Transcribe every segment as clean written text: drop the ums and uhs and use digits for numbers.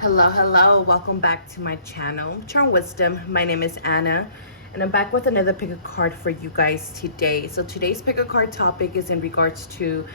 Hello, welcome back to my channel, Charmed Wisdom. My name is Anna, and I'm back with another pick a card for you guys today. So today's pick a card topic is in regards to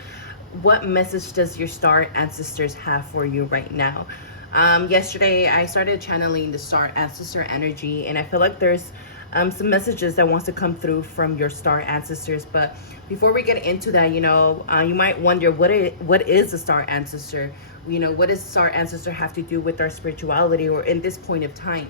what message does your star ancestors have for you right now. Yesterday, I started channeling the star ancestor energy, and I feel like there's some messages that wants to come through from your star ancestors. But before we get into that, you might wonder what is a star ancestor. What does star ancestor have to do with our spirituality or in this point of time?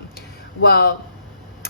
Well,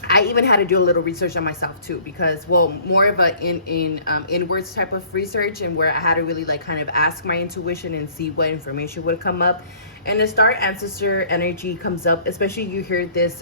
I even had to do a little research on myself too, because more of a inwards type of research, and where I had to really like kind of ask my intuition and see what information would come up. And the star ancestor energy comes up, especially you hear this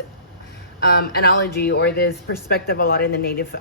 analogy or this perspective a lot in the Native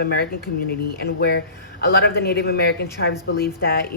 American community, and where a lot of the Native American tribes believe that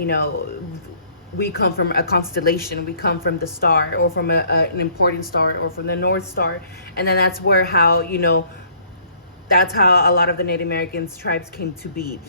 we come from a constellation, we come from the star, or from an important star, or from the North Star. And then that's how a lot of the Native Americans tribes came to be.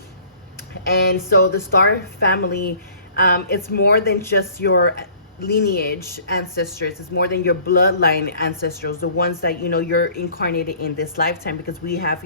And so the star family, it's more than just your lineage ancestors. It's more than your bloodline ancestors, the ones that you're incarnated in this lifetime, because we have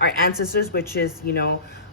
our ancestors, which is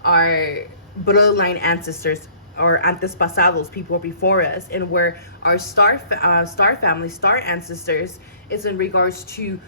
our bloodline ancestors, or antepasados, people before us, and where our star family, star ancestors, is in regards to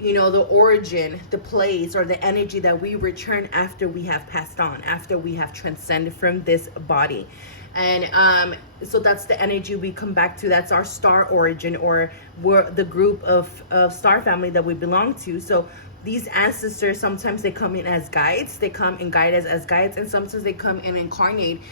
the origin, the place, or the energy that we return after we have passed on, after we have transcended from this body. And so that's the energy we come back to. That's our star origin, or we're the group of star family that we belong to. So these ancestors, sometimes they come in as guides, they come and guide us as guides, and sometimes they come and incarnate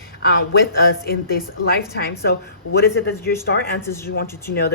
with us in this lifetime. So what is it that your star ancestors want you to know?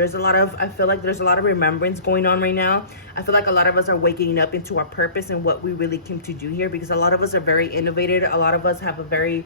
I feel like there's a lot of remembrance going on right now. I feel like a lot of us are waking up into our purpose and what we really came to do here, because a lot of us are very innovative. A lot of us have a very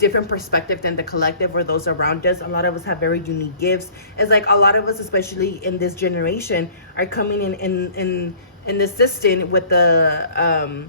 different perspective than the collective or those around us. A lot of us have very unique gifts. It's like a lot of us, especially in this generation, are coming in assisting with the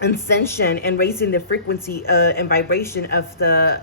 ascension and raising the frequency and vibration of the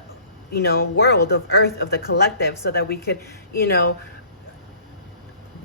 world of earth, of the collective, so that we could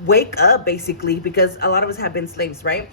wake up, basically, because a lot of us have been slaves, right?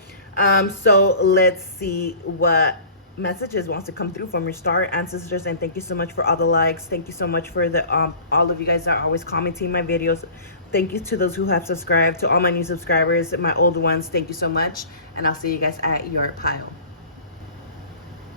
So let's see what messages wants to come through from your star ancestors. And thank you so much for all the likes. Thank you so much for the all of you guys that are always commenting my videos. Thank you to those who have subscribed. To all my new subscribers, my old ones, thank you so much. And I'll see you guys at your pile.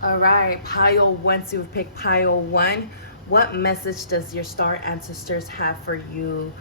All right, pile one. So we've picked pile one. What message does your star ancestors have for you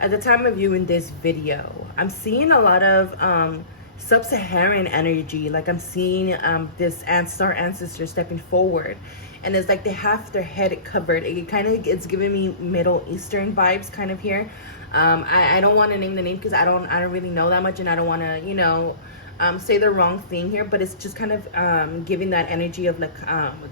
at the time of viewing this video? I'm seeing a lot of sub-Saharan energy. Like I'm seeing this star ancestor stepping forward, and it's like they have their head covered. It's giving me Middle Eastern vibes kind of here. I don't want to name the name because I don't really know that much, and I don't want to say the wrong thing here, but it's just kind of giving that energy of like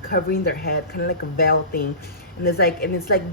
covering their head, kind of like a veil thing. And it's like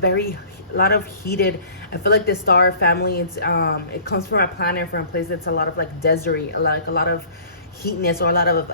a lot of heated. I feel like the star family, it comes from a planet, from a place that's a lot of like desert, like a lot of heatness, or a lot of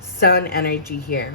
sun energy here.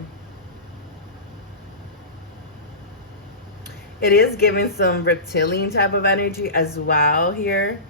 It is giving some reptilian type of energy as well here.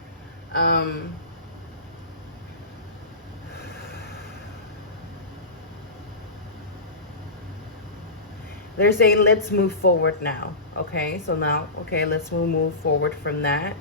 They're saying, let's move forward now. Okay, so now, okay, let's move forward from that.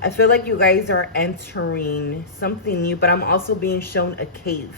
I feel like you guys are entering something new, but I'm also being shown a cave.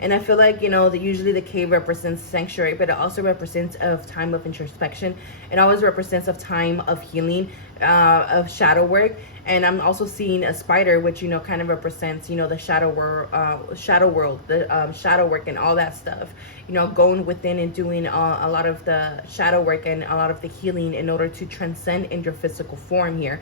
And I feel like, usually the cave represents sanctuary, but it also represents a time of introspection. It always represents a time of healing, of shadow work. And I'm also seeing a spider, which, kind of represents, the shadow world, the shadow work and all that stuff. Going within and doing a lot of the shadow work and a lot of the healing in order to transcend in your physical form here.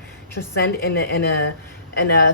Transcend in a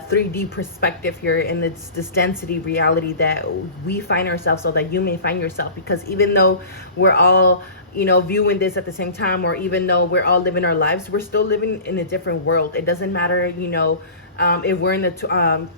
3D perspective here, in this density reality that we find ourselves, so that you may find yourself. Because even though we're all viewing this at the same time, or even though we're all living our lives, we're still living in a different world. It doesn't matter if we're in the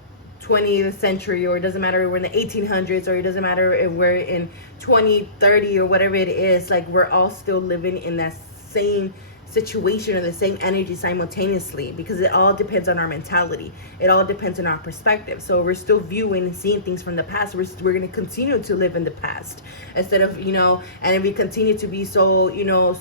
20th century, or it doesn't matter if we're in the 1800s, or it doesn't matter if we're in 2030 or whatever it is. Like, we're all still living in that same situation or the same energy simultaneously, because it all depends on our mentality. It all depends on our perspective. So we're still viewing and seeing things from the past. We're going to continue to live in the past instead of, and if we continue to be so,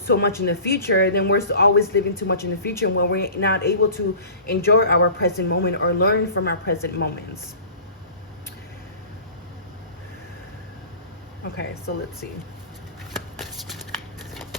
so much in the future, then we're always living too much in the future when we're not able to enjoy our present moment or learn from our present moments. Okay, so let's see.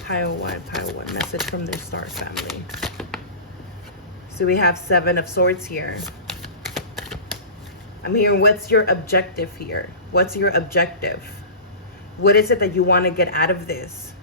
Pile one, message from the Star family. So we have 7 of Swords here. I'm hearing, what's your objective here? What's your objective? What is it that you want to get out of this?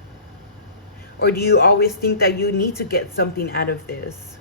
Or do you always think that you need to get something out of this?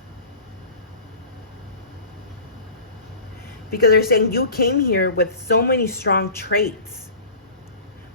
Because they're saying you came here with so many strong traits,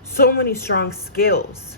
so many strong skills.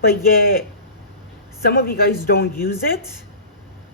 But yet, some of you guys don't use it.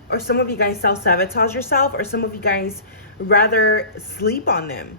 Or some of you guys self-sabotage yourself. Or some of you guys rather sleep on them.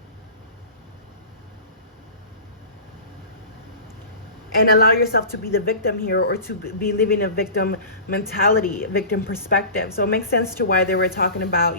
And allow yourself to be the victim here. Or to be living a victim mentality, victim perspective. So it makes sense to why they were talking about,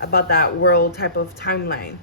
about that world type of timeline.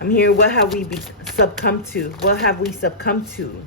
I'm here, what have we succumbed to? What have we succumbed to?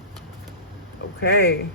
Okay.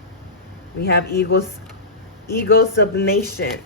We have ego sublimation.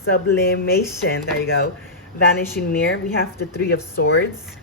Sublimation. There you go. Vanishing mirror. We have the 3 of Swords.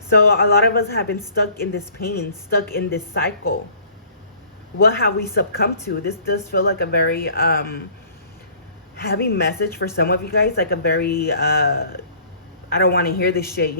So a lot of us have been stuck in this pain, stuck in this cycle. What have we succumbed to? This does feel like a very heavy message for some of you guys. Like a very, I don't want to hear this shit,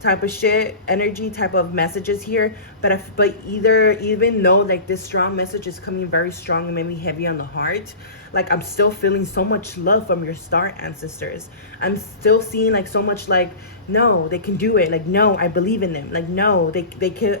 type of shit, energy, type of messages here. But either even though like this strong message is coming very strong and maybe heavy on the heart, like I'm still feeling so much love from your star ancestors. I'm still seeing like so much like, no, they can do it. Like, no, I believe in them. Like, no, they can,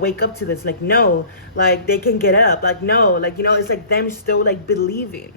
wake up to this. Like, no, like they can get up. Like, no, like, it's like them still like believing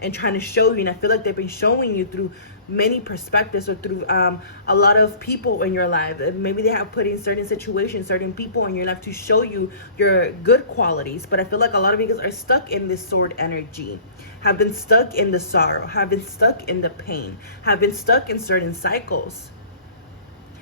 and trying to show you. And I feel like they've been showing you through many perspectives or through a lot of people in your life. Maybe they have put in certain situations, certain people in your life to show you your good qualities. But I feel like a lot of you guys are stuck in this sword energy, have been stuck in the sorrow, have been stuck in the pain, have been stuck in certain cycles.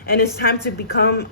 And it's time to become,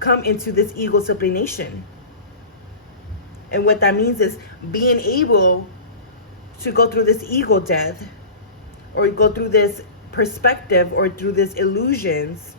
come into this ego sublimation. And what that means is being able to go through this ego death, or go through this perspective, or through these illusions,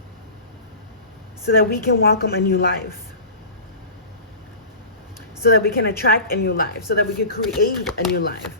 so that we can welcome a new life, so that we can attract a new life, so that we can create a new life.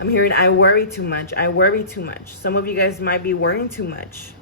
I'm hearing, I worry too much. I worry too much. Some of you guys might be worrying too much.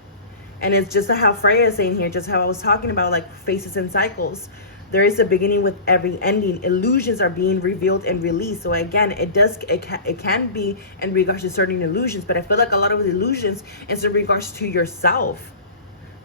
And it's just how Freya is saying here, just how I was talking about, like phases and cycles. There is a beginning with every ending. Illusions are being revealed and released. So again, it can be in regards to certain illusions, but I feel like a lot of the illusions is in regards to yourself.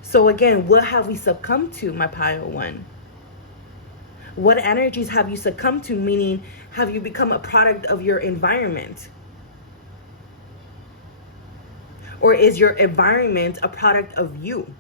So again, what have we succumbed to, my pile one? What energies have you succumbed to? Meaning, have you become a product of your environment? Or is your environment a product of you?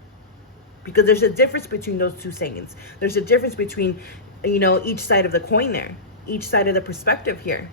Because there's a difference between those two sayings. There's a difference between, each side of the coin there. Each side of the perspective here.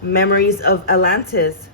Memories of Atlantis.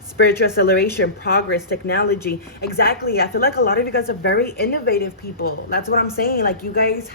Spiritual acceleration, progress, technology. Exactly. I feel like a lot of you guys are very innovative people. That's what I'm saying. Like you guys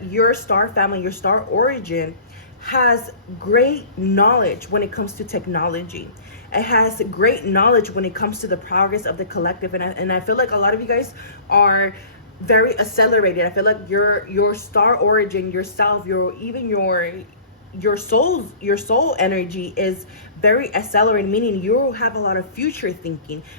your star family, your star origin has great knowledge when it comes to technology. It has great knowledge when it comes to the progress of the collective. And I feel like a lot of you guys are very accelerated. I feel like your star origin, yourself, your soul energy is very accelerated, meaning you have a lot of future thinking,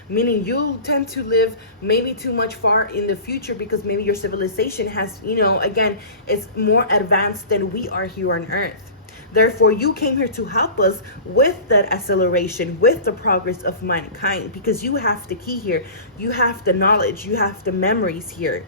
meaning you tend to live maybe too much far in the future because maybe your civilization has, again, it's more advanced than we are here on Earth. Therefore, you came here to help us with that acceleration, with the progress of mankind, because you have the key here. You have the knowledge, you have the memories here.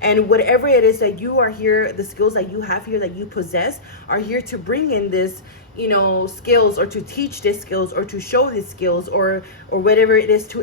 And whatever it is that you are here, the skills that you have here, that you possess, are here to bring in this, you know, skills, or to teach these skills, or to show these skills, or whatever it is, to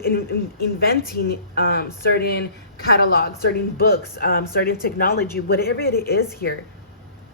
inventing certain catalogs, certain books, certain technology, whatever it is here.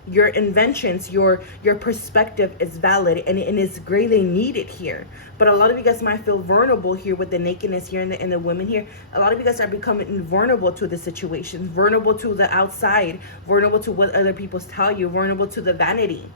Your inventions, your perspective is valid, and is greatly needed here. But a lot of you guys might feel vulnerable here with the nakedness here, and the women here. A lot of you guys are becoming vulnerable to the situation, vulnerable to the outside, vulnerable to what other people tell you, vulnerable to the vanity,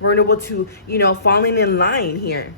vulnerable to, you know, falling in line here.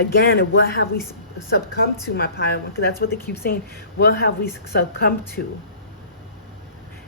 Again, what have we succumbed to, my pile? Because that's what they keep saying. What have we succumbed to?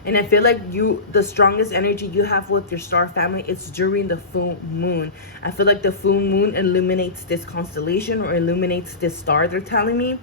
And I feel like the strongest energy you have with your star family is during the full moon. I feel like the full moon illuminates this constellation, or illuminates this star, they're telling me.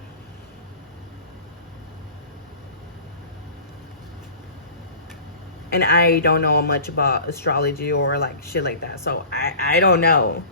And I don't know much about astrology or like shit like that, so I don't know.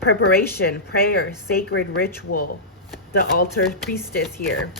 Preparation, prayer, sacred ritual, the altar priestess here.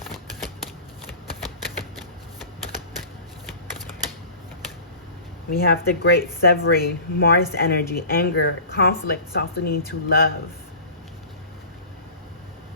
We have the great severing, Mars energy, anger, conflict, softening to love.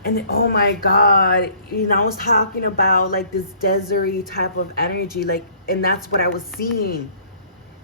And oh my God, you know, I was talking about like this deserty type of energy, like, and that's what I was seeing.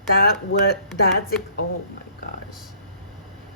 That's it. Oh my gosh.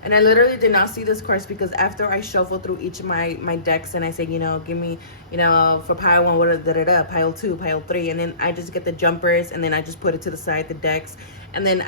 And I literally did not see this course, because after I shuffle through each of my decks, and I say, you know, give me, you know, for pile 1, what pile 2, pile 3, and then I just get the jumpers, and then I just put it to the side, the decks. And then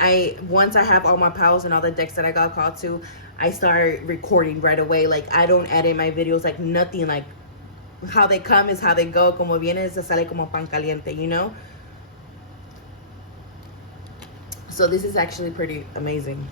once I have all my piles and all the decks that I got called to, I start recording right away. Like, I don't edit my videos, like nothing. Like, how they come is how they go. Como viene, se sale como pan caliente, you know? So this is actually pretty amazing.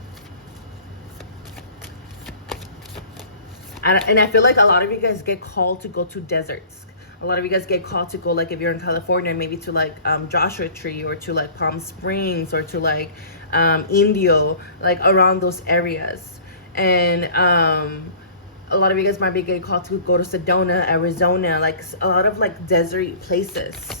And I feel like a lot of you guys get called to go to deserts. A lot of you guys get called to go, like, if you're in California, maybe to like Joshua Tree, or to like Palm Springs, or to like Indio, like around those areas. And a lot of you guys might be getting called to go to Sedona, Arizona, like a lot of like desert places.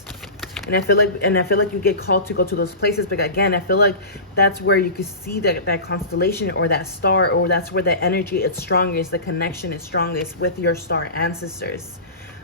And I feel like you get called to go to those places, but again, I feel like that's where you could see that constellation, or that star, or that's where the energy is strongest, the connection is strongest with your star ancestors.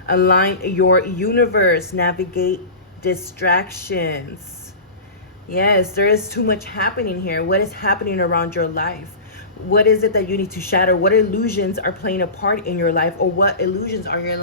Align your universe, navigate distractions. Yes, there is too much happening here. What is happening around your life? What is it that you need to shatter? What illusions are playing a part in your life, or what illusions are you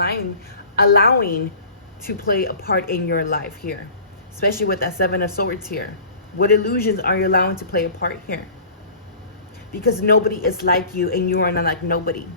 allowing to play a part in your life here, especially with that 7 of Swords here? What illusions are you allowing to play a part here? Because nobody is like you, and you are not like nobody.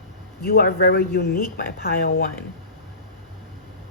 You are very unique, my pile 1.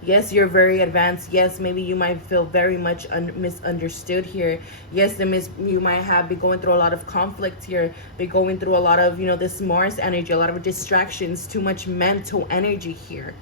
Yes, you're very advanced. Yes, maybe you might feel very much misunderstood here. Yes, you might have been going through a lot of conflict here, be going through a lot of, you know, this Mars energy, a lot of distractions, too much mental energy here.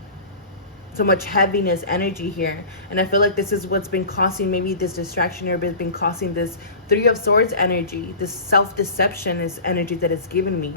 So much heaviness energy here. And I feel like this is what's been causing maybe this distraction here, but it's been causing this 3 of Swords energy, this self-deception is energy that it's given me.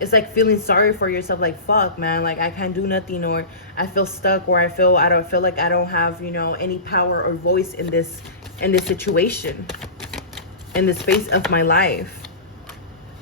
It's like feeling sorry for yourself, like, fuck, man, like I can't do nothing, or I feel stuck, or I don't feel like I don't have, you know, any power or voice in this situation, in the space of my life.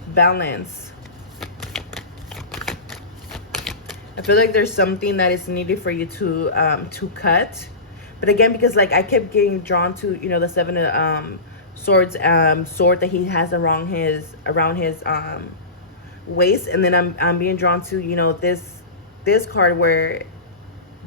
Balance. I feel like there's something that is needed for you to cut. But again, because like I kept getting drawn to, you know, the 7 of Swords sword that he has around his waist, and then I'm being drawn to, you know, this card where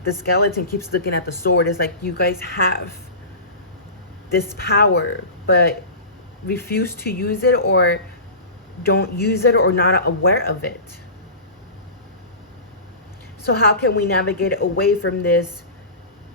the skeleton keeps looking at the sword. It's like you guys have this power, but refuse to use it, or don't use it, or not aware of it. So how can we navigate away from this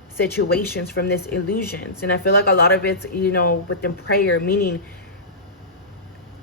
situations, from this illusions? And I feel like a lot of it's, you know, within prayer, meaning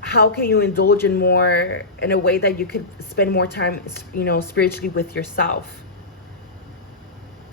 how can you indulge in more, in a way that you could spend more time, you know, spiritually with yourself,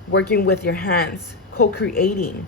working with your hands, co-creating.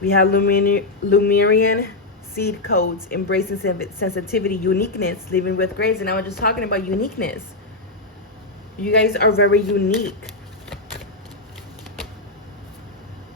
We have Lemurian seed codes, embracing sensitivity, uniqueness, living with grace. And I was just talking about uniqueness. You guys are very unique.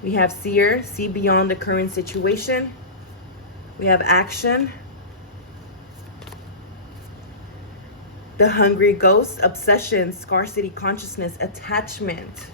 We have seer, see beyond the current situation. We have action. The hungry ghost, obsession, scarcity consciousness, attachment,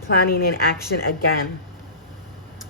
planning and action again.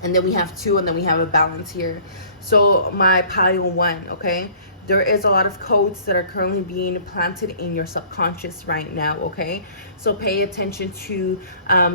And then we have 2, and then we have a balance here. So my pile 1, okay? There is a lot of codes that are currently being planted in your subconscious right now, okay? So pay attention to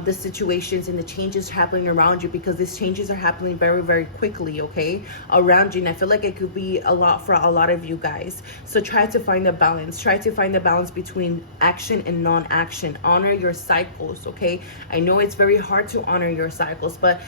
the situations and the changes happening around you, because these changes are happening very, very quickly, okay? Around you. And I feel like it could be a lot for a lot of you guys. So try to find a balance. Try to find a balance between action and non-action. Honor your cycles, okay? I know it's very hard to honor your cycles, but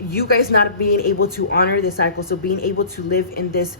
you guys not being able to honor the cycle, so being able to live in this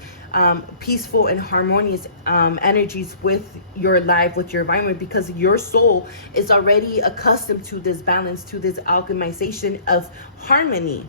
peaceful and harmonious energies with your life, with your environment, because your soul is already accustomed to this balance, to this alchemization of harmony,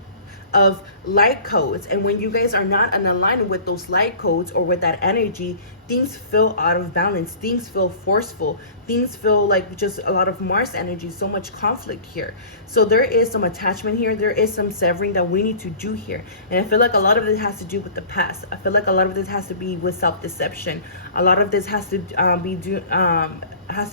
of light codes. And when you guys are not in alignment with those light codes or with that energy, things feel out of balance, things feel forceful, things feel like just a lot of Mars energy, so much conflict here. So there is some attachment here, there is some severing that we need to do here. And I feel like a lot of it has to do with the past. I feel like a lot of this has to be with self-deception. A lot of this has to be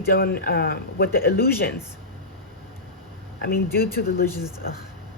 done with the illusions. I mean, due to the illusions.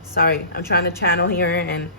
Sorry, I'm trying to channel here. And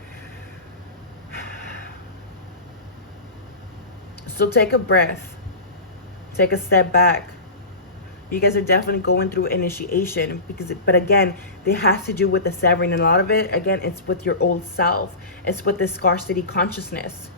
so take a breath, take a step back. You guys are definitely going through initiation, but again, it has to do with the severing. And a lot of it, again, it's with your old self. It's with this scarcity consciousness,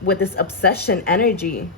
with this obsession energy.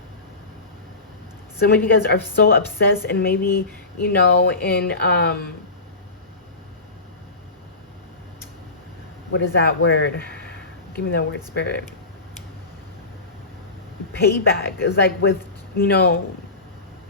Some of you guys are so obsessed, and maybe, you know, in what is that word? Give me that word, Spirit. Payback is like with, you know,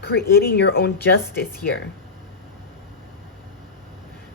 creating your own justice here.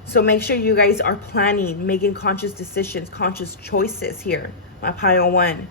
So make sure you guys are planning, making conscious decisions, conscious choices here. My pile 1.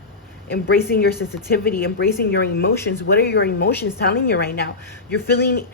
Embracing your sensitivity, embracing your emotions. What are your emotions telling you right now? You're feeling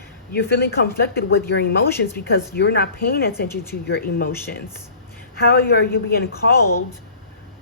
conflicted with your emotions because you're not paying attention to your emotions. How are you being called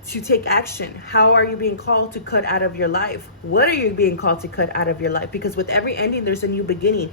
to take action? How are you being called to cut out of your life? What are you being called to cut out of your life? Because with every ending, there's a new beginning.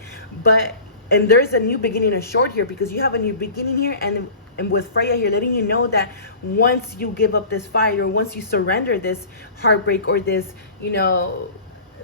And there's a new beginning assured here, because you have a new beginning here. And with Freya here, letting you know that once you give up this fight, or once you surrender this heartbreak, or this, you know,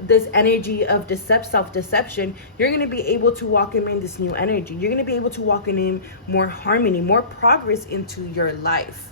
this energy of self-deception, you're going to be able to walk in this new energy. You're going to be able to walk in more harmony, more progress into your life.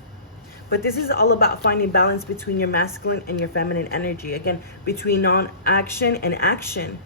But this is all about finding balance between your masculine and your feminine energy. Again, between non-action and action.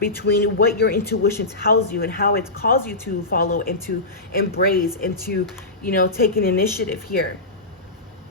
Between what your intuition tells you and how it calls you to follow and to embrace and to, you know, take an initiative here.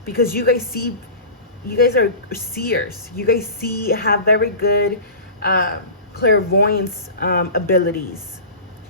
Because you guys are seers. You guys have very good clairvoyance abilities.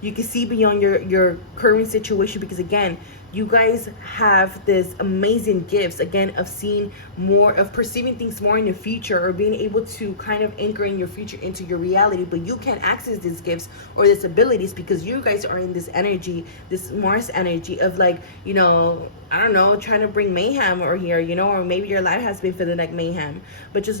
You can see beyond your current situation, because again, you guys have this amazing gifts, again, of seeing more, of perceiving things more in the future, or being able to kind of anchor in your future into your reality. But you can't access these gifts or these abilities because you guys are in this energy, this Mars energy of, like, you know, I don't know, trying to bring mayhem or here, you know, or maybe your life has been feeling like mayhem. But just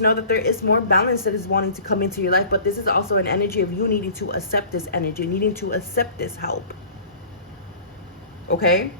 know that there is more balance that is wanting to come into your life. But this is also an energy of you needing to accept this energy, needing to accept this help. Okay?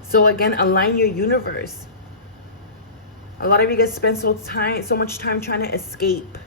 So again, align your universe. A lot of you guys spend so much time trying to escape.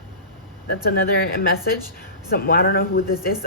That's another message. I don't know who this is.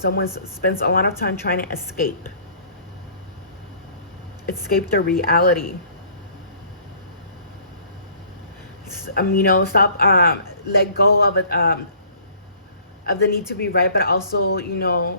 Someone spends a lot of time trying to escape their reality. You know, stop. Let go of it. Of the need to be right, but also, you know,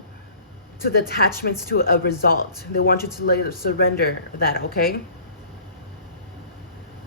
to the attachments to a result. They want you to surrender that, okay?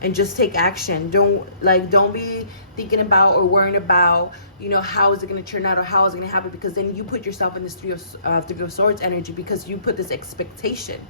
And just take action. Don't be thinking about or worrying about, you know, how is it going to turn out or how is it going to happen, because then you put yourself in this three of swords energy, because you put this expectation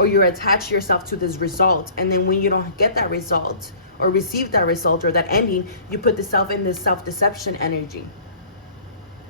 or you attach yourself to this result. And then when you don't get that result or receive that result or that ending, you put the self in this self-deception energy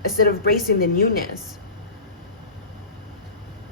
instead of embracing the newness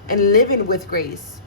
and living with grace,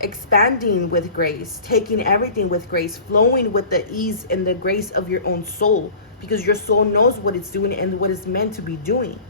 expanding with grace, taking everything with grace, flowing with the ease and the grace of your own soul, because your soul knows what it's doing and what it's meant to be doing.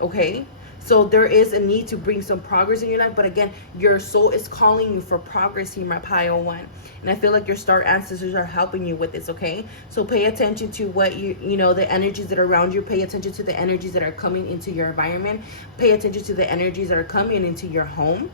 Okay? So there is a need to bring some progress in your life, but again, your soul is calling you for progress here, my Pile 1. And I feel like your star ancestors are helping you with this, okay? So pay attention to what you know, the energies that are around you. Pay attention to the energies that are coming into your environment. Pay attention to the energies that are coming into your home.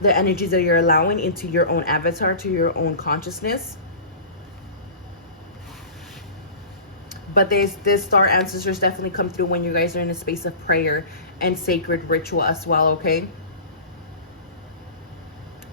The energies that you're allowing into your own avatar, to your own consciousness. But this star ancestors definitely come through when you guys are in a space of prayer and sacred ritual as well, okay?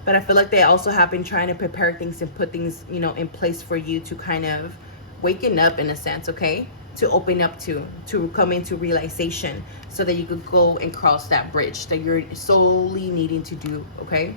But I feel like they also have been trying to prepare things and put things, you know, in place for you to kind of waken up in a sense, okay? To open up to come into realization so that you could go and cross that bridge that you're solely needing to do, okay?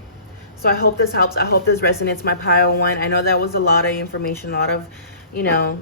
So I hope this helps. I hope this resonates, my Pile 1. I know that was a lot of information, a lot of, you know,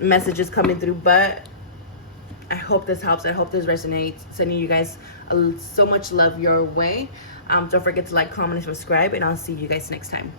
messages coming through, but I hope this helps. I hope this resonates. Sending you guys so much love your way. Don't forget to like, comment, and subscribe, and I'll see you guys next time.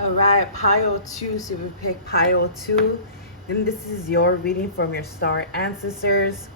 All right, Pile 2. So we pick Pile 2. Then this is your reading from your star ancestors.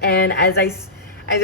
And as I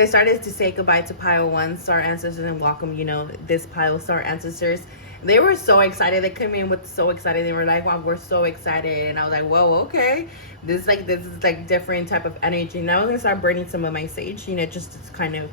started to say goodbye to Pile 1 star ancestors and welcome, you know, this Pile star ancestors, they were so excited. They came in with so excited. They were like, wow, we're so excited. And I was like, whoa, okay. This is like different type of energy. Now I'm going to start burning some of my sage, you know, just to kind of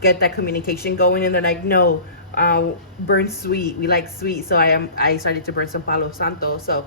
get that communication going. And they're like, no, burn sweet. We like sweet. So I started to burn some Palo Santo. So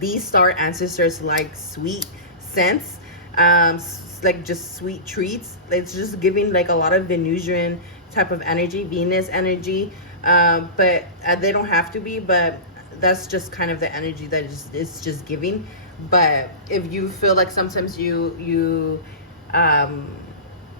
these star ancestors like sweet scents, like just sweet treats. It's just giving like a lot of Venusian type of energy, Venus energy. But they don't have to be, but that's just kind of the energy that is just giving. But if you feel like sometimes you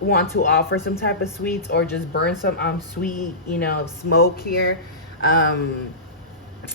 want to offer some type of sweets or just burn some sweet, you know, smoke here,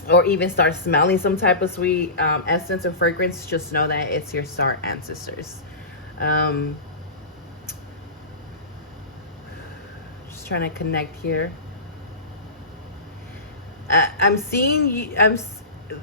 or even start smelling some type of sweet essence or fragrance, just know that it's your star ancestors. Just trying to connect here. I'm seeing you.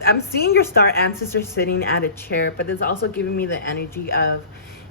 I'm seeing your star ancestor sitting at a chair, but it's also giving me the energy of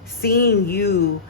seeing you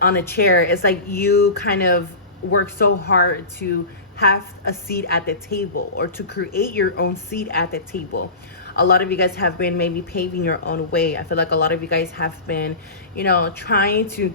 on a chair. It's like you kind of work so hard to have a seat at the table or to create your own seat at the table. A lot of you guys have been maybe paving your own way. I feel like a lot of you guys have been, you know, trying to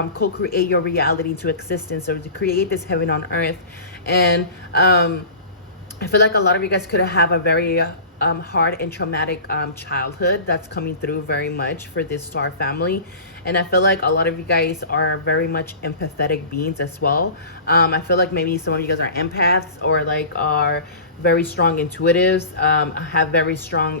co-create your reality into existence, or to create this heaven on earth. And I feel like a lot of you guys could have a very hard and traumatic childhood that's coming through very much for this star family. And I feel like a lot of you guys are very much empathetic beings as well. I feel like maybe some of you guys are empaths, or like are very strong intuitives, have very strong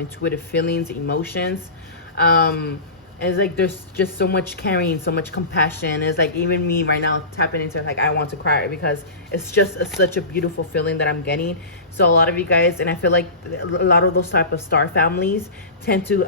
intuitive feelings, emotions. And it's like there's just so much caring, so much compassion. It's like even me right now tapping into it, like I want to cry, because it's just such a beautiful feeling that I'm getting. So a lot of you guys, and I feel like a lot of those type of star families tend to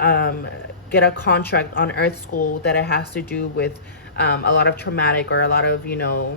get a contract on Earth School that it has to do with a lot of traumatic, or a lot of, you know,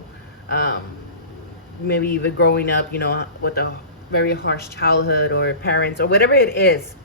maybe even growing up, you know, with a very harsh childhood, or parents, or whatever it is.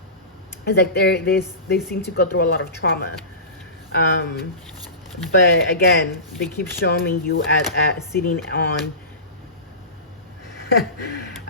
It's like they seem to go through a lot of trauma. But again, they keep showing me you at sitting on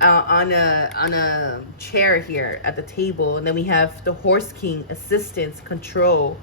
on a chair here at the table. And then we have the Horse King, assistance, control.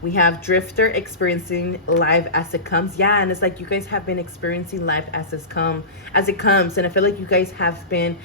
We have Drifter, experiencing life as it comes. Yeah, and it's like you guys have been experiencing life as it comes. And I feel like you guys have been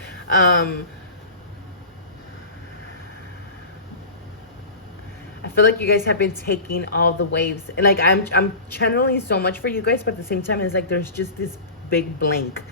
I feel like you guys have been taking all the waves, and like I'm channeling so much for you guys, but at the same time it's like there's just this big blank.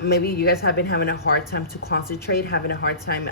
Maybe you guys have been having a hard time to concentrate, having a hard time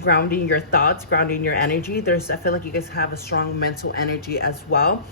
grounding your thoughts, grounding your energy. I feel like you guys have a strong mental energy as well.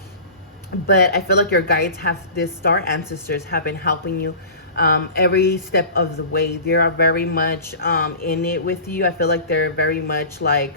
But I feel like your guides have this star ancestors have been helping you every step of the way. They are very much in it with you. I feel like they're very much like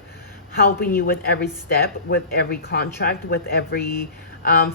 helping you with every step, with every contract, with every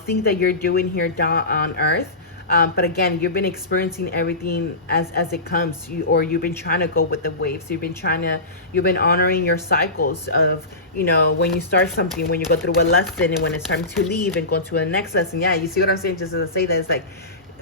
thing that you're doing here down on earth. But again, you've been experiencing everything as it comes, or you've been trying to go with the waves. You've been honoring your cycles of, when you start something, when you go through a lesson, and when it's time to leave and go to the next lesson. Yeah, you see what I'm saying? Just as I say that, it's like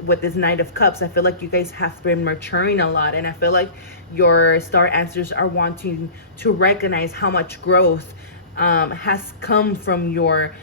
with this Knight of Cups, I feel like you guys have been maturing a lot, and I feel like your star answers are wanting to recognize how much growth has come from your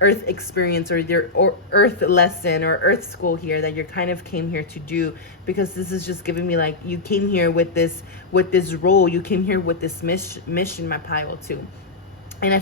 earth experience, or your earth lesson or earth school here that you kind of came here to do. Because this is just giving me like you came here with this role, you came here with this mission, my pile too. And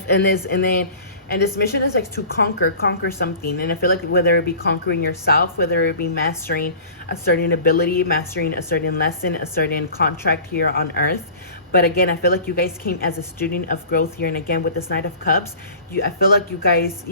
this mission is like to conquer something. And I feel like whether it be conquering yourself, whether it be mastering a certain ability, mastering a certain lesson, a certain contract here on earth. But again, I feel like you guys came as a student of growth here. And again, with this Knight of Cups, I feel like you guys,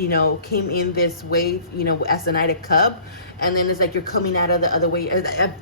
came in this wave, as the Knight of Cup. And then it's like you're coming out of the other way.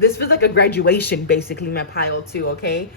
This feels like a graduation, basically, my pile too, okay?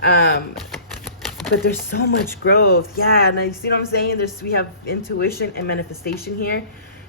But there's so much growth. Yeah, and you see what I'm saying? We have intuition and manifestation here.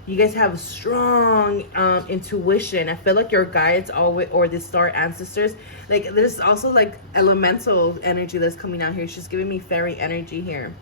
You guys have strong intuition. I feel like your guides always, or the star ancestors, like there's also like elemental energy that's coming out here. It's just giving me fairy energy here.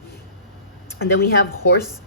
And then we have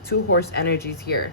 two horse energies here.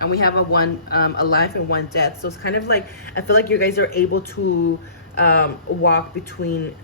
And we have a life and one death. So it's kind of like, I feel like you guys are able to walk between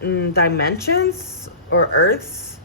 dimensions or earths,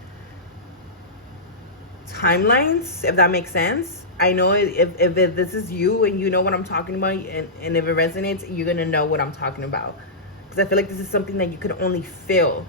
timelines, if that makes sense. I know if this is you and you know what I'm talking about, and if it resonates, you're gonna know what I'm talking about, because I feel like this is something that you could only feel.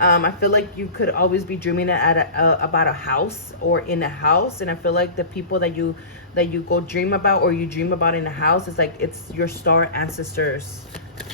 I feel like you could always be dreaming about a house or in a house, and I feel like the people that you go dream about, or you dream about in a house, it's your star ancestors.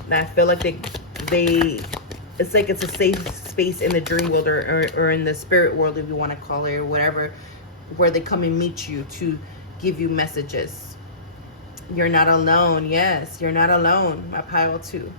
And I feel like it's like it's a safe space in the dream world, or in the spirit world, if you want to call it, or whatever, where they come and meet you to give you messages. You're not alone. Yes, you're not alone, my pile too.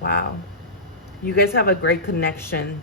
Wow. You guys have a great connection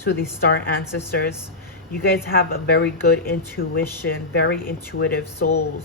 to these star ancestors. You guys have a very good intuition, very intuitive souls.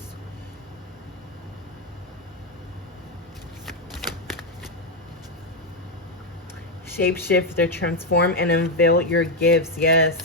Shapeshifter, transform and unveil your gifts. Yes.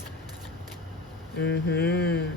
A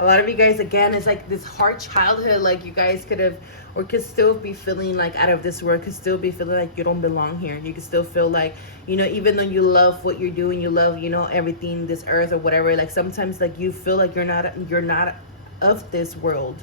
lot of you guys, again, it's like this hard childhood, like you guys could have, or could still be feeling like out of this world, could still be feeling like you don't belong here. You could still feel like, even though you love what you're doing, you love, everything, this earth or whatever, like sometimes like you feel like you're not of this world.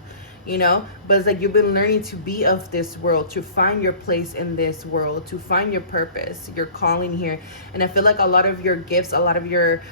But it's like you've been learning to be of this world, to find your place in this world, to find your purpose, your calling here. And I feel like a lot of your gifts, a lot of your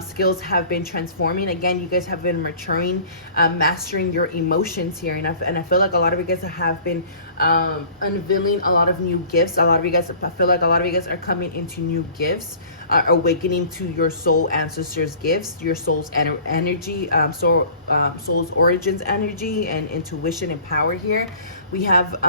skills have been transforming. Again, you guys have been maturing, mastering your emotions here. And I feel like a lot of you guys have been unveiling a lot of new gifts. I feel like a lot of you guys are coming into new gifts, awakening to your soul ancestors' gifts, your soul's energy, soul's origins energy, and intuition and power here. We have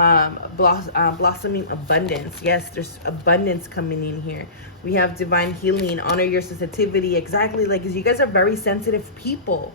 blossoming abundance. Yes, there's abundance coming in here. We have divine healing, honor your sensitivity. Exactly, like you guys are very sensitive people.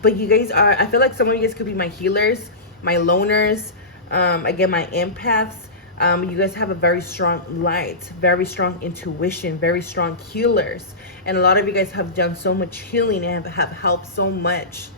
But you guys are, I feel like some of you guys could be my healers, my loners, again, my empaths. You guys have a very strong light, very strong intuition, very strong healers. And a lot of you guys have done so much healing and have helped so much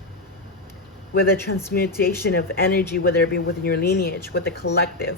with the transmutation of energy, whether it be within your lineage, with the collective,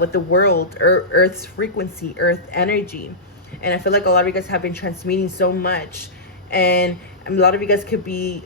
with the world, Earth's frequency, Earth energy. And I feel like a lot of you guys have been transmuting so much. And a lot of you guys could be,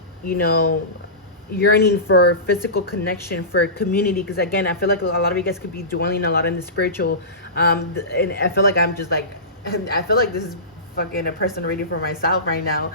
yearning for physical connection, for community, because again, I feel like a lot of you guys could be dwelling a lot in the spiritual, and I feel like I'm just like, I feel like this is fucking a person reading for myself right now,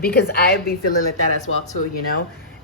because I'd be feeling like that as well too,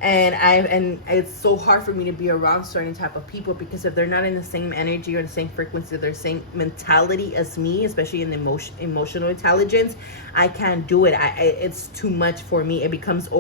And it's so hard for me to be around certain type of people, because if they're not in the same energy or the same frequency, their same mentality as me, especially in the emotional intelligence, I can't do it. It's too much for me. It becomes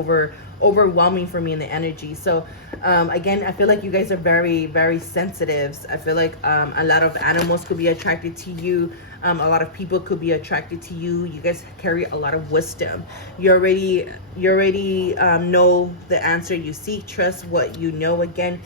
overwhelming for me in the energy. So again, I feel like you guys are very, very sensitive. I feel like a lot of animals could be attracted to you. A lot of people could be attracted to you. You guys carry a lot of wisdom. You already know the answer you seek. Trust what you know. Again,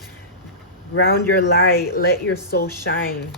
ground your light. Let your soul shine.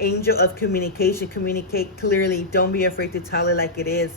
Angel of communication. Communicate clearly. Don't be afraid to tell it like it is.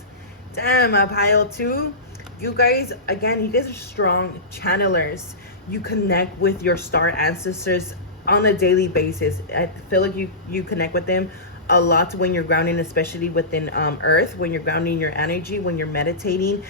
Damn, a pile 2. You guys, again, you guys are strong channelers. You connect with your star ancestors on a daily basis. I feel like you connect with them a lot when you're grounding, especially within earth, when you're grounding your energy, when you're meditating,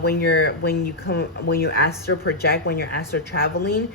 when you astral project, when you're astral traveling.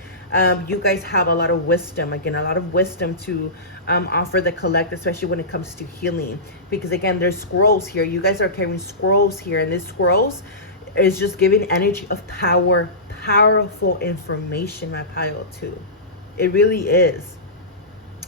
You guys have a lot of wisdom, again, a lot of wisdom to offer the collect, especially when it comes to healing, because again, there's scrolls here. You guys are carrying scrolls here, and these scrolls is just giving energy of power, powerful information, my pile 2. It really is.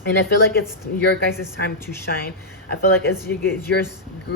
And I feel like it's your guys' time to shine. I feel like it's your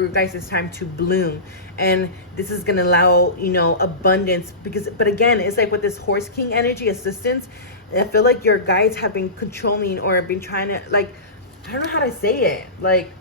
guys' time to bloom. And this is going to allow, abundance. But again, it's like with this Horse King energy, assistance, I feel like your guides have been controlling or been trying to, like, I don't know how to say it. Like,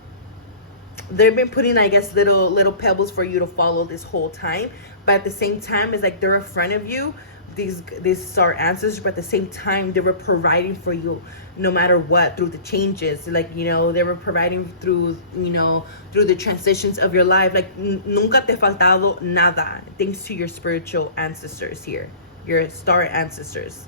they've been putting, I guess, little pebbles for you to follow this whole time. But at the same time, it's like they're in front of you. These are ancestors, but at the same time, they were providing for you no matter what, through the changes. Like, they were providing through the transitions of your life. Like, nunca te faltado nada, thanks to your spiritual ancestors here, your star ancestors.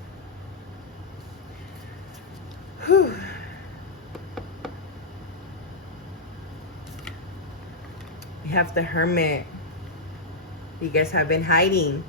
Whew. We have the Hermit. You guys have been hiding.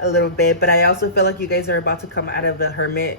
A little bit, but I also feel like you guys are about to come out of the Hermit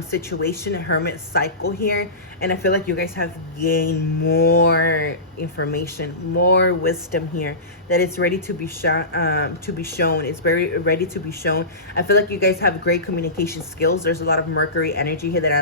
situation, a Hermit cycle here, and I feel like you guys have gained more information, more wisdom here, that it's ready to be shown. It's very ready to be shown. I feel like you guys have great communication skills. There's a lot of Mercury energy here that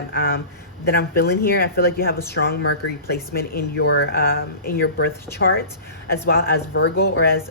I'm feeling here. I feel like you have a strong Mercury placement in your birth chart, as well as Virgo, or as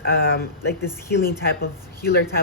like this healer type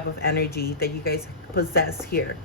of energy that you guys possess here.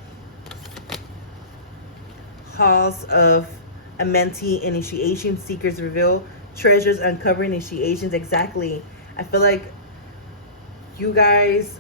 Halls of Amenti, initiation, seekers reveal treasures, uncover initiations. Exactly. I feel like you guys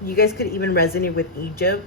could even resonate with Egypt,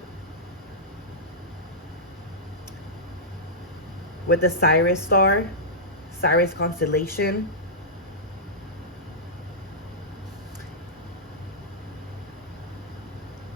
with the Sirius star, Sirius constellation.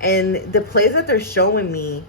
And the place that they're showing me,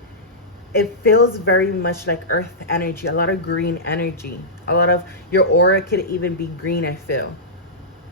it feels very much like earth energy, a lot of green energy. A lot of your aura could even be green, I feel.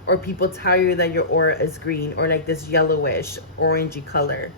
Or people tell you that your aura is green, or like this yellowish, orangey color.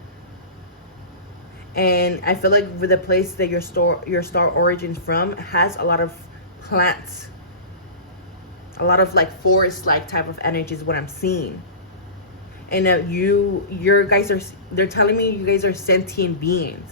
And I feel like with the place that your star origin from has a lot of plants, a lot of like forest-like type of energy is what I'm seeing. And they're telling me you guys are sentient beings.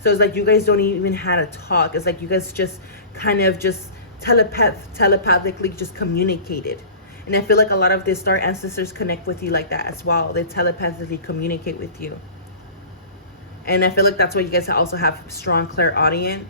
So it's like you guys don't even have to talk. It's like you guys just kind of just telepathically just communicated. And I feel like a lot of the star ancestors connect with you like that as well. They telepathically communicate with you. And I feel like that's why you guys also have strong clairaudient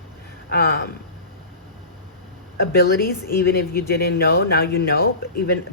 abilities. Even if you didn't know, now you know.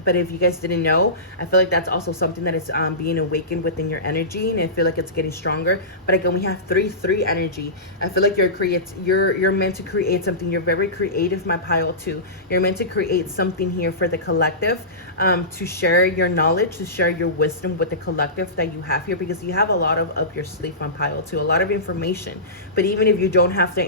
But if you guys didn't know, I feel like that's also something that is being awakened within your energy, and I feel like it's getting stronger. But again, we have 3-3 energy. I feel like you're meant to create something. You're very creative, my pile 2. You're meant to create something here for the collective, to share your knowledge, to share your wisdom with the collective that you have here, because you have a lot of up your sleeve on pile 2, a lot of information. But even if you don't have the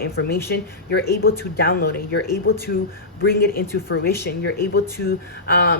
information, you're able to download it. You're able to bring it into fruition. You're able to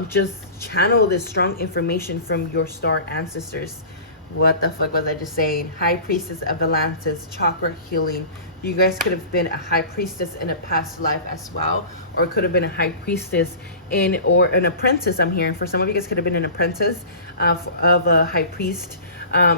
just channel this strong information from your star ancestors What the fuck was I just saying? High Priestess of Atlantis, chakra healing. You guys could have been a high priestess in a past life as well, or could have been a high priestess or an apprentice. I'm hearing for some of you guys could have been an apprentice of a high priest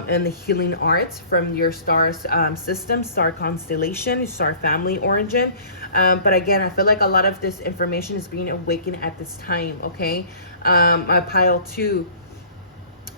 in the healing arts from your star system, star constellation, star family origin. But again, I feel like a lot of this information is being awakened at this time. Okay, my pile 2.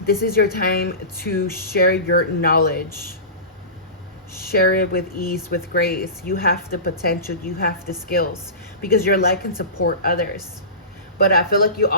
This is your time to share your knowledge. Share it with ease, with grace. You have the potential, you have the skills, because your light can support others. But I feel like you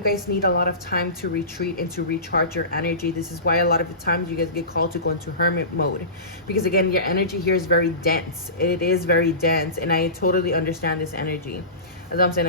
guys need a lot of time to retreat and to recharge your energy. This is why a lot of the times you guys get called to go into hermit mode, because again, your energy here is very dense. It is very dense, and I totally understand this energy. As I'm saying,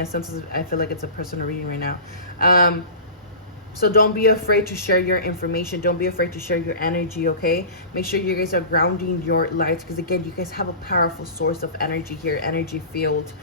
I feel like it's a personal reading right now. So don't be afraid to share your information. Don't be afraid to share your energy, okay? Make sure you guys are grounding your lights, because again, you guys have a powerful source of energy here, energy field.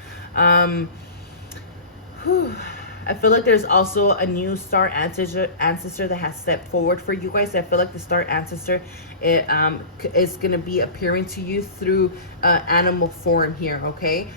I feel like there's also a new star ancestor that has stepped forward for you guys. I feel like the star ancestor is going to be appearing to you through animal form here, okay?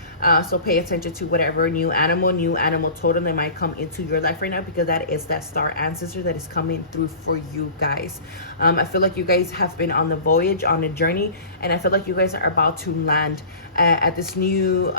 So pay attention to whatever new animal totem that might come into your life right now, because that is that star ancestor that is coming through for you guys. I feel like you guys have been on the voyage, on a journey, and I feel like you guys are about to land at this new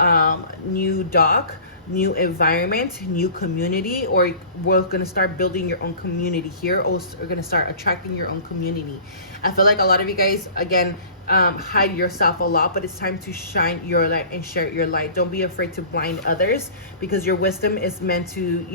dock, new environment, new community, or we're gonna start building your own community here, or we're gonna start attracting your own community. I feel like a lot of you guys, again, hide yourself a lot, but it's time to shine your light and share your light. Don't be afraid to blind others, because your wisdom is meant to,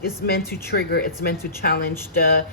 it's meant to trigger, it's meant to challenge the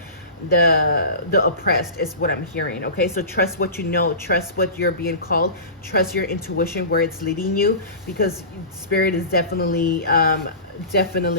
oppressed, is what I'm hearing. Okay, so trust what you know, trust what you're being called, trust your intuition, where it's leading you, because spirit is definitely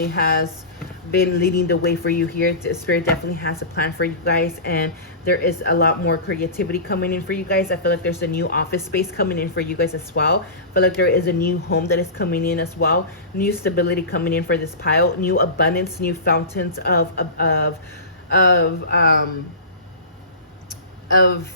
has been leading the way for you here. Spirit definitely has a plan for you guys, and there is a lot more creativity coming in for you guys. I feel like there's a new office space coming in for you guys as well. I feel like there is a new home that is coming in as well, new stability coming in for this pile, new abundance, new fountains of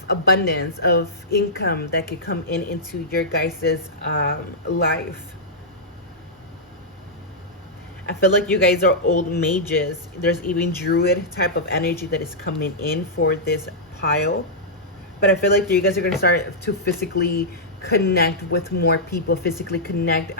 abundance, of income that could come into your guys's life. I feel like you guys are old mages. There's even druid type of energy that is coming in for this pile. But I feel like you guys are going to start to physically connect with more people, physically connect,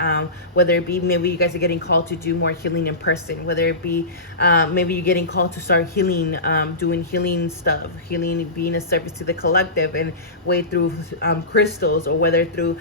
whether it be maybe you guys are getting called to do more healing in person, whether it be maybe you're getting called to start healing, doing healing stuff, healing, being a service to the collective, and way through crystals, or whether through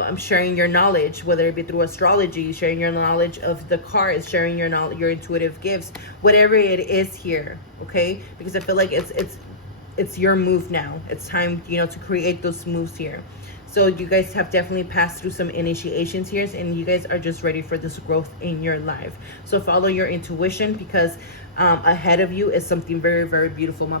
sharing your knowledge, whether it be through astrology, sharing your knowledge of the cards, sharing your knowledge, your intuitive gifts, whatever it is here, okay? Because I feel like it's your move now. It's time to create those moves here. So you guys have definitely passed through some initiations here, and you guys are just ready for this growth in your life. So follow your intuition, because ahead of you is something very, very beautiful, my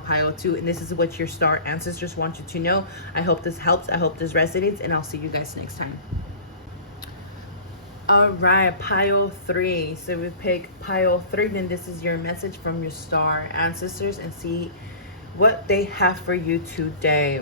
pile 2. And this is what your star ancestors want you to know. I hope this helps. I hope this resonates, and I'll see you guys next time. All right, pile 3. So we pick pile 3, then this is your message from your star ancestors, and see what they have for you today.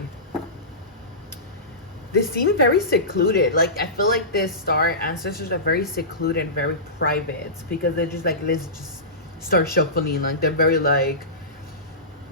They seem very secluded. Like, I feel like this star ancestors are very secluded and very private, because they're just like, let's just start shuffling. Like, they're very like,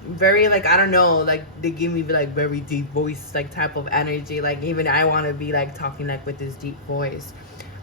I don't know, like they give me like very deep voice like type of energy. Like, even I want to be like talking like with this deep voice.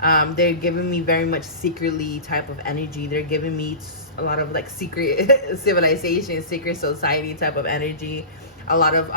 They're giving me very much secretly type of energy. They're giving me a lot of like secret civilization, secret society type of energy. A lot of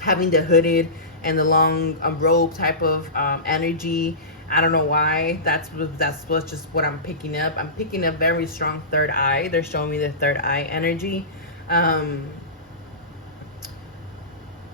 having the hooded and the long robe type of energy. I don't know why. That's just what I'm picking up. I'm picking up very strong third eye. They're showing me the third eye energy.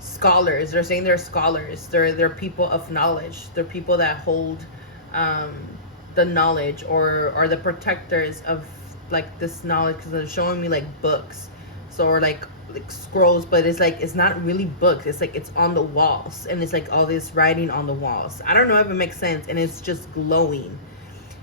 Scholars. They're saying they're scholars. They're people of knowledge. They're people that hold the knowledge, or are the protectors of like this knowledge, because they're showing me like books. So, or like scrolls, but it's like, it's not really books, it's like it's on the walls, and it's like all this writing on the walls. I don't know if it makes sense, and it's just glowing.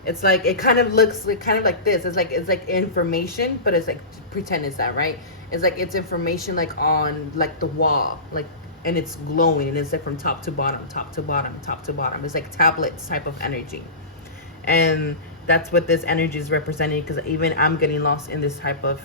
It's like, it kind of looks like kind of like this. It's like information, but it's like, pretend it's that, right? It's like it's information like on like the wall, like, and it's glowing, and it's like from top to bottom, top to bottom, top to bottom. It's like tablets type of energy, and that's what this energy is representing. Because even I'm getting lost in this type of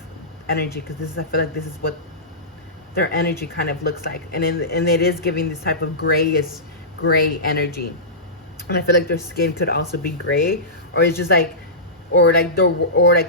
energy, because I feel like this is what their energy kind of looks like, and it is giving this type of gray energy. And I feel like their skin could also be gray, or it's just like, or like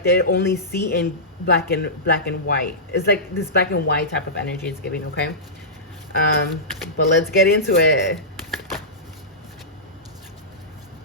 they only see in black and white. It's like this black and white type of energy it's giving. Okay, but let's get into it.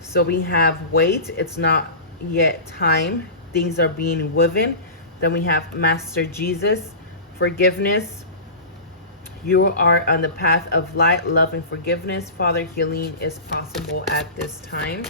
So we have wait, it's not yet time, things are being woven. Then we have Master Jesus, forgiveness. You are on the path of light, love, and forgiveness. Father, healing is possible at this time.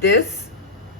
This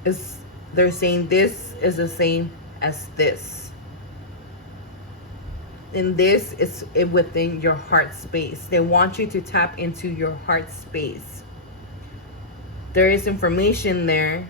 is, they're saying this is the same as this. And this is within your heart space. They want you to tap into your heart space. There is information there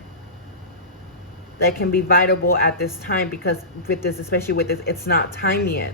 that can be vital at this time, because with this, especially with this, it's not time yet.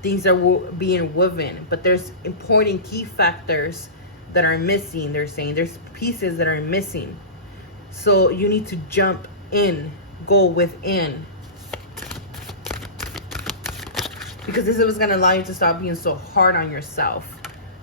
Things are being woven, but there's important key factors that are missing. They're saying there's pieces that are missing. So you need to jump in, go within. Because this is what's going to allow you to stop being so hard on yourself.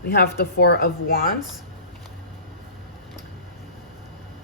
We have the Four of Wands.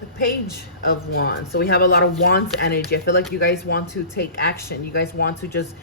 The Page of Wands. So we have a lot of Wands energy. I feel like you guys want to take action. You guys want to just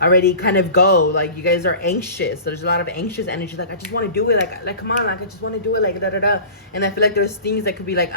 already kind of go. Like, you guys are anxious. There's a lot of anxious energy. Like, I just want to do it. Like come on. Like, I just want to do it. Like, da-da-da. And I feel like there's things that could be like,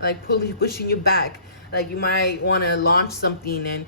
like pushing you back. Like, you might want to launch something, and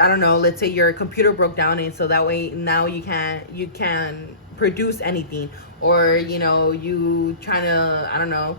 I don't know, let's say your computer broke down, and so that way now you can produce anything. Or, you know, you trying to, I don't know,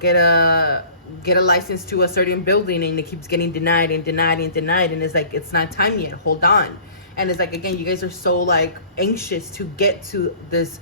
get a license to a certain building, and it keeps getting denied, and it's like, it's not time yet, hold on. And it's like, again, you guys are so like anxious to get to this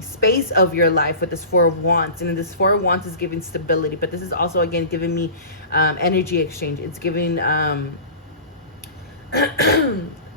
space of your life with this Four of Wands. And this Four of Wands is giving stability, but this is also, again, giving me energy exchange. It's giving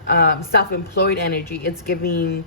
self-employed energy. It's giving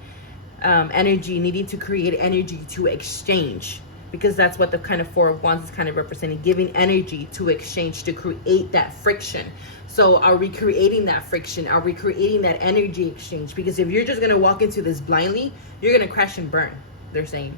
energy, needing to create energy to exchange, because that's what the kind of Four of Wands is kind of representing, giving energy to exchange, to create that friction. So are we creating that friction? Are we creating that energy exchange? Because if you're just going to walk into this blindly, you're going to crash and burn, they're saying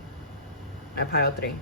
at pile 3.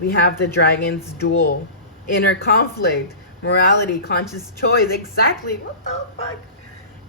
We have the Dragon's duel, inner conflict, morality, conscious choice. Exactly. What the fuck?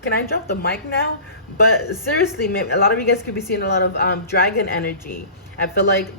Can I drop the mic now? But seriously, man, a lot of you guys could be seeing a lot of dragon energy. I feel like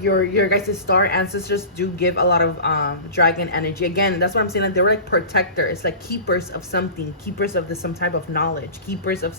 your guys' star ancestors do give a lot of dragon energy. Again, that's what I'm saying. Like, they're like protectors, like keepers of something, keepers of some type of knowledge, keepers of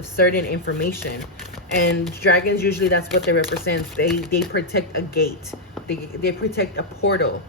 certain information. And dragons, usually that's what they represent. They protect a gate. They protect a portal.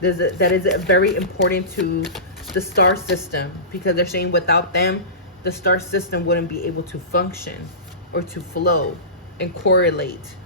That is very important to the star system, because they're saying without them, the star system wouldn't be able to function or to flow and correlate.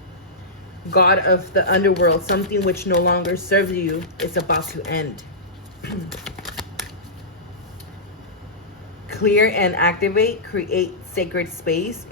God of the underworld, something which no longer serves you is about to end. Clear and activate, create sacred space.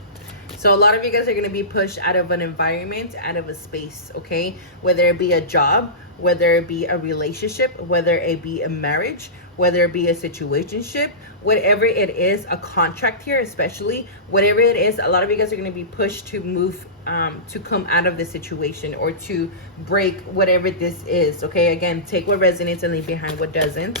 So a lot of you guys are going to be pushed out of an environment, out of a space, okay? Whether it be a job, whether it be a relationship, whether it be a marriage, whether it be a situationship, whatever it is, a contract here especially, whatever it is, a lot of you guys are going to be pushed to move, to come out of the situation, or to break whatever this is, okay? Again, take what resonates and leave behind what doesn't.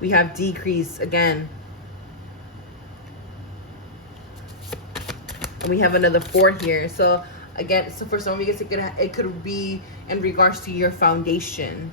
We have decrease again. And we have another 4 here. So again, so for some of you guys, it could be in regards to your foundation.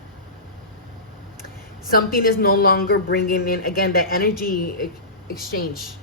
Something is no longer bringing in, again, the energy exchange.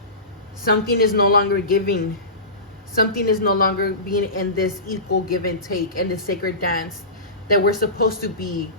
Something is no longer giving. Something is no longer being in this equal give and take and the sacred dance that we're supposed to be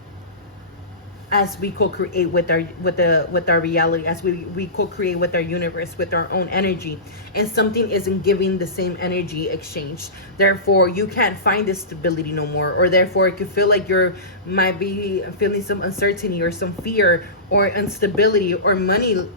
as we co-create with our reality, as we co-create with our universe, with our own energy, and something isn't giving the same energy exchange. Therefore, you can't find this stability no more, or therefore it could feel like you're might be feeling some uncertainty or some fear or instability or money,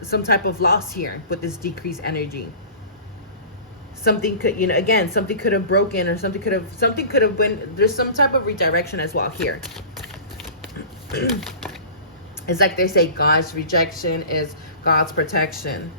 some type of loss here with this decreased energy. Something could, again, something could have broken, or something could have been, there's some type of redirection as well here. It's like they say, God's rejection is God's protection.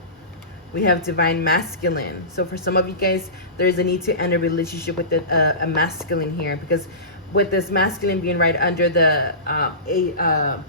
We have divine masculine. So for some of you guys, there's a need to end a relationship with a masculine here, because with this masculine being right under the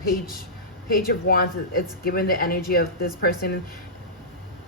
page of wands, it's given the energy of this person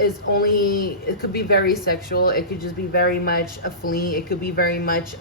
is only, it could be very sexual, it could just be very much a fling, it could be very much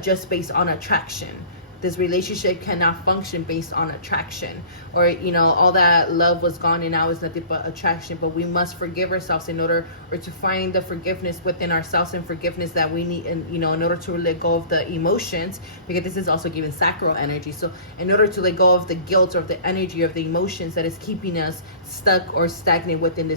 just based on attraction. This relationship cannot function based on attraction, or all that love was gone and now it's nothing but attraction. But we must forgive ourselves in order, or to find the forgiveness within ourselves and forgiveness that we need, and in order to let go of the emotions, because this is also giving sacral energy. So in order to let go of the guilt or the energy of the emotions that is keeping us stuck or stagnant within the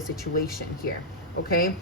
situation here, okay?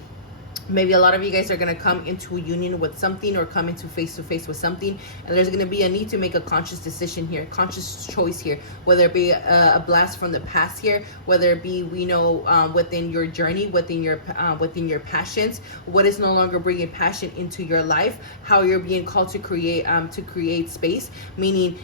Maybe a lot of you guys are going to come into a union with something, or come into face-to-face with something, and there's going to be a need to make a conscious decision here, conscious choice here, whether it be a blast from the past here, whether it be within your journey, within your passions, what is no longer bringing passion into your life, how you're being called to create space, meaning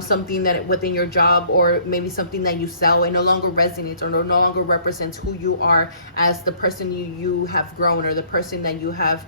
something that within your job, or maybe something that you sell, and no longer resonates, or no longer represents who you are as the person you have grown, or the person that you have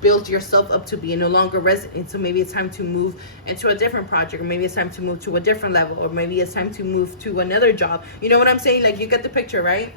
build yourself up to be, and no longer resonate. So maybe it's time to move into a different project, or maybe it's time to move to a different level, or maybe it's time to move to another job. You know what I'm saying? Like, you get the picture, right?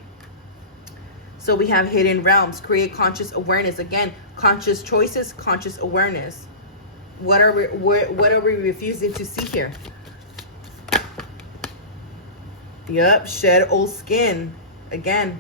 So we have hidden realms, create conscious awareness. Again, conscious choices, conscious awareness. What are we refusing to see here? Yep, shed old skin. Again,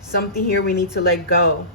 something here we need to let go.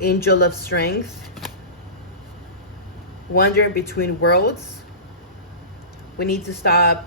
Angel of strength. Wandering between worlds. We need to stop,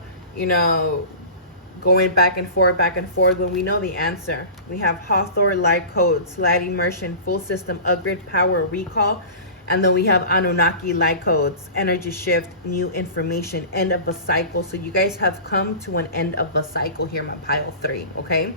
going back and forth when we know the answer. We have Hawthorne, light codes, light immersion, full system, upgrade, power, recall. And then we have Anunnaki, light codes, energy shift, new information, end of a cycle. So you guys have come to an end of a cycle here, my pile 3, okay?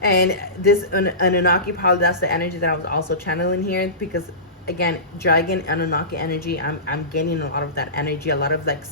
And this Anunnaki, probably that's the energy that I was also channeling here, because again, dragon, Anunnaki energy, I'm getting a lot of that energy, a lot of like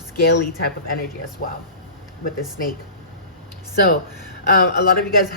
scaly type of energy as well with the snake. So a lot of you guys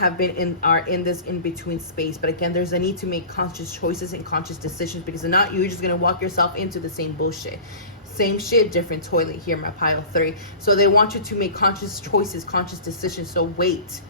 are in this in-between space, but again, there's a need to make conscious choices and conscious decisions, because if not, you're just going to walk yourself into the same bullshit. Same shit, different toilet here, my pile 3. So they want you to make conscious choices, conscious decisions. So wait,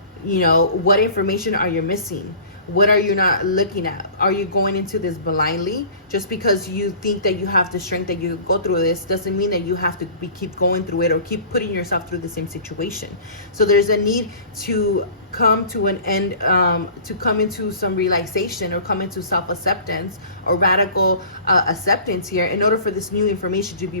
what information are you missing? What are you not looking at? Are you going into this blindly? Just because you think that you have the strength that you go through this doesn't mean that you have to keep going through it, or keep putting yourself through the same situation. So there's a need to come to an end, to come into some realization, or come into self-acceptance, or radical acceptance here, in order for this new information to be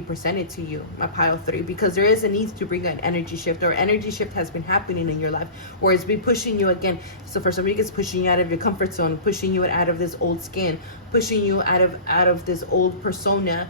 presented to you, my pile 3, because there is a need to bring an energy shift, or energy shift has been happening in your life, or it's been pushing you again. So for somebody, it's pushing you out of your comfort zone, pushing you out of this old skin, pushing you out of this old persona,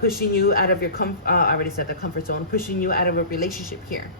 pushing you out of your I already said the comfort zone, pushing you out of a relationship here.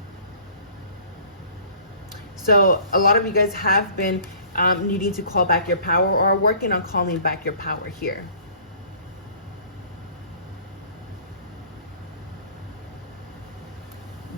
So a lot of you guys have been needing to call back your power, or are working on calling back your power here.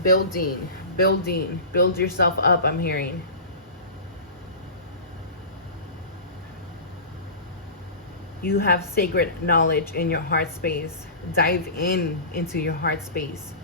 Build yourself up, I'm hearing. You have sacred knowledge in your heart space. Dive into your heart space.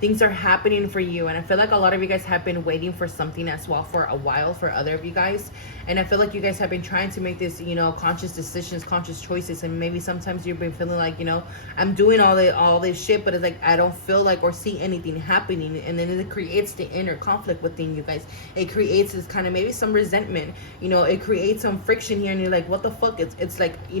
things are happening for you. And I feel like a lot of you guys have been waiting for something as well for a while for other of you guys. And I feel like you guys have been trying to make this, you know, conscious decisions, conscious choices. And maybe sometimes you've been feeling like, you know, I'm doing all this shit, but it's like I don't feel like or see anything happening. And then it creates the inner conflict within you guys. It creates this kind of maybe some resentment, you know, it creates some friction here, and you're like, what the fuck? It's like, you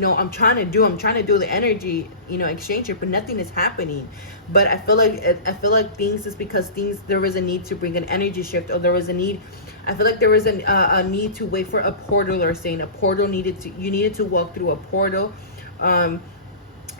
know, I'm trying to do the energy, you know, exchange here, but nothing is happening. But I feel like things is because there was a need to bring an energy shift, or there was a need. I feel like there was a need to wait for a portal, or saying a portal you needed to walk through a portal.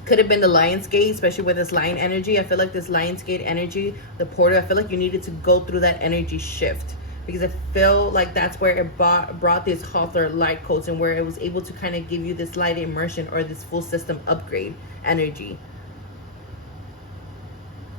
Could have been the Lion's Gate, especially with this lion energy. I feel like this Lion's Gate energy, the portal, I feel like you needed to go through that energy shift, because I feel like that's where it brought this Hawthorne light codes, and where it was able to kind of give you this light immersion, or this full system upgrade energy.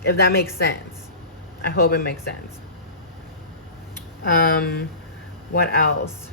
If that makes sense. I hope it makes sense. What else?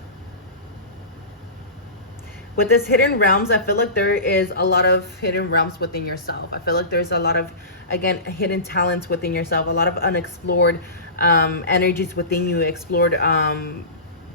With this hidden realms, I feel like there is a lot of hidden realms within yourself. I feel like there's a lot of, again, hidden talents within yourself, a lot of unexplored energies within you, explored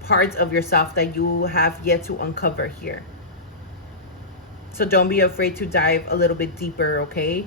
parts of yourself that you have yet to uncover here. So don't be afraid to dive a little bit deeper, okay?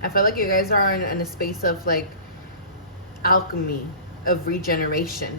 I feel like you guys are in a space of like alchemy, of regeneration,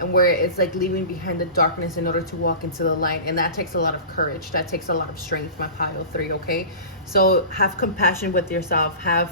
and where it's like leaving behind the darkness in order to walk into the light. And that takes a lot of courage, that takes a lot of strength, my pile 3, okay? So have compassion with yourself, have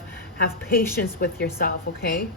patience with yourself, okay?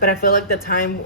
But I feel like the time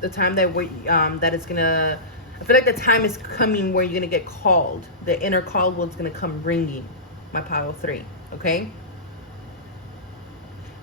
that we that it's gonna, I feel like the time is coming where you're gonna get called. The inner call is gonna come ringing, my pile 3, okay?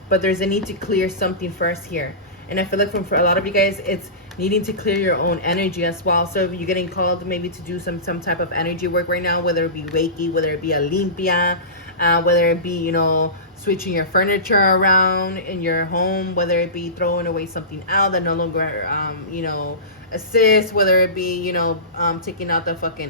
But there's a need to clear something first here. And I feel like for a lot of you guys, it's needing to clear your own energy as well. So if you're getting called maybe to do some type of energy work right now, whether it be Reiki, whether it be a limpia, whether it be, you know, switching your furniture around in your home, whether it be throwing away something out that no longer, you know, assists, whether it be, you know, taking out the fucking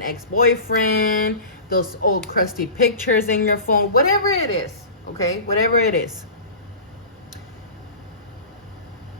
ex-boyfriend, those old crusty pictures in your phone, whatever it is, okay? Whatever it is.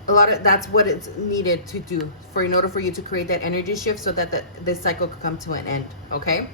That's what it's needed to do in order for you to create that energy shift, so that this cycle could come to an end, okay?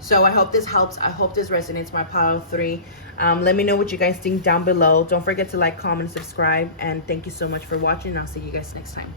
So I hope this helps. I hope this resonates, my pile 3. Let me know what you guys think down below. Don't forget to like, comment, subscribe, and thank you so much for watching. I'll see you guys next time.